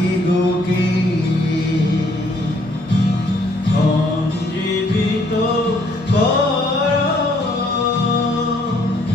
আমাদিগকে সঞ্জীবিত করো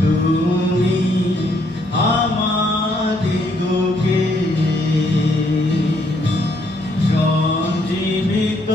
তুমি আমাদিগকে সঞ্জীবিত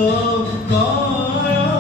করো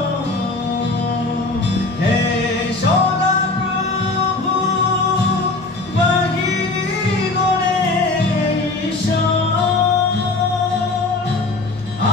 হে সদাপ্রভু বাহিনীগণের ঈশ্বর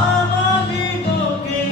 আমাদিগকে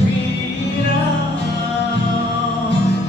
ফিরাও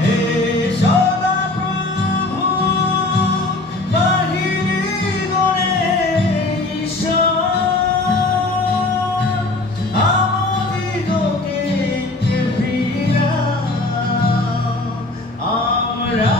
হে সদাপ্রভু বাহিনীগণের ঈশ্বর আমাদিগকে ফিরাও আমরা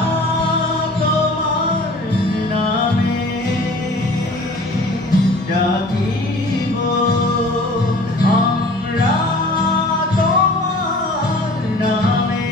তোমার নামে ডাকিব আমরা তোমার নামে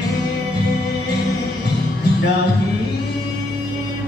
ডাকিব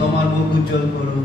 তোমার মুখ উজ্জ্বল করো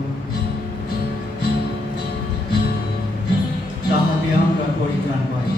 তাহাতে আমরা পরিত্রাণ পাই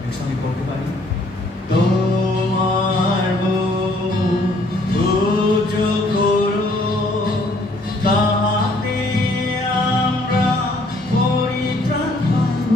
একসঙ্গে করতে পারি তোমার মুখ উজ্জ্বল করো তাহাতে আমরা পরিত্রাণ পাইব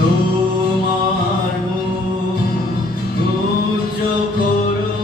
তোমার মুখ উজ্জ্বল করো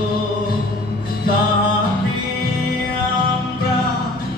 তাহাতে আমরা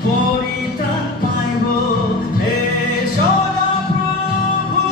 পরিত্রাণ পাইব হে সদাপ্রভু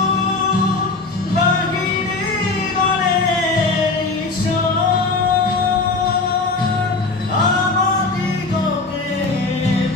বাহিনীগণের ঈশ্বর আমাদিগকে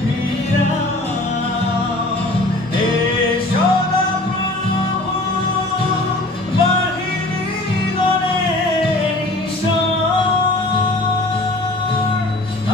ফিরাও হে সদাপ্রভু বাহিনীগণের ঈশ্বর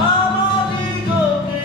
আমাদিগকে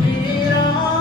ফিরাও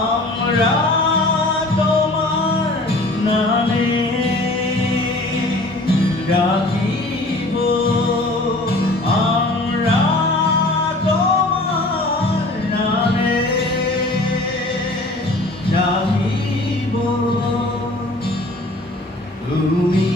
আমরা তোমার নামে ডাকিব আমরা তোমার নামে ডাকিব তুমি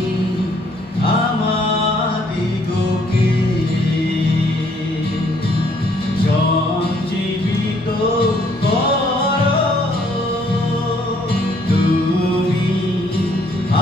আমাদিগকে সঞ্জীবিত করো তুমি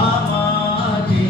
আমাদিগকে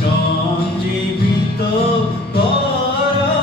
সঞ্জীবিত করো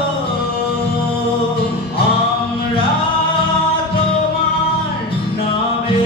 আমরা তোমার নামে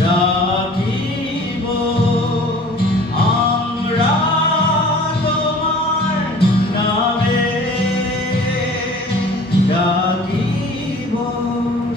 ডাকিব আমরা তোমার নামে ডাকিব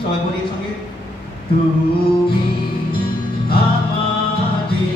সবাই বলি একসঙ্গে তুমি আমাদিগকে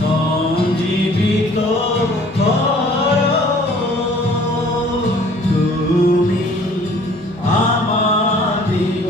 সঞ্জীবিত করো তুমি আমাদিগকে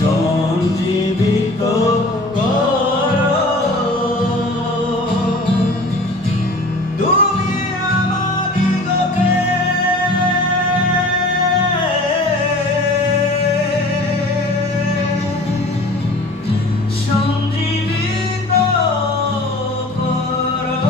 সঞ্জীবিত করো তুমি আমাদিগকে সঞ্জীবিত করো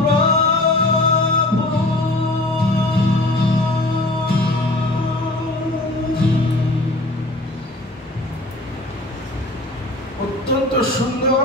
প্রভু অত্যন্ত সুন্দর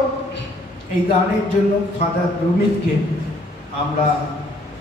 এই গানের জন্য ফাদার রমিতকে আমরা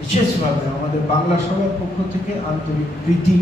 বিশেষভাবে আমাদের বাংলা সভার পক্ষ থেকে আন্তরিক প্রীতি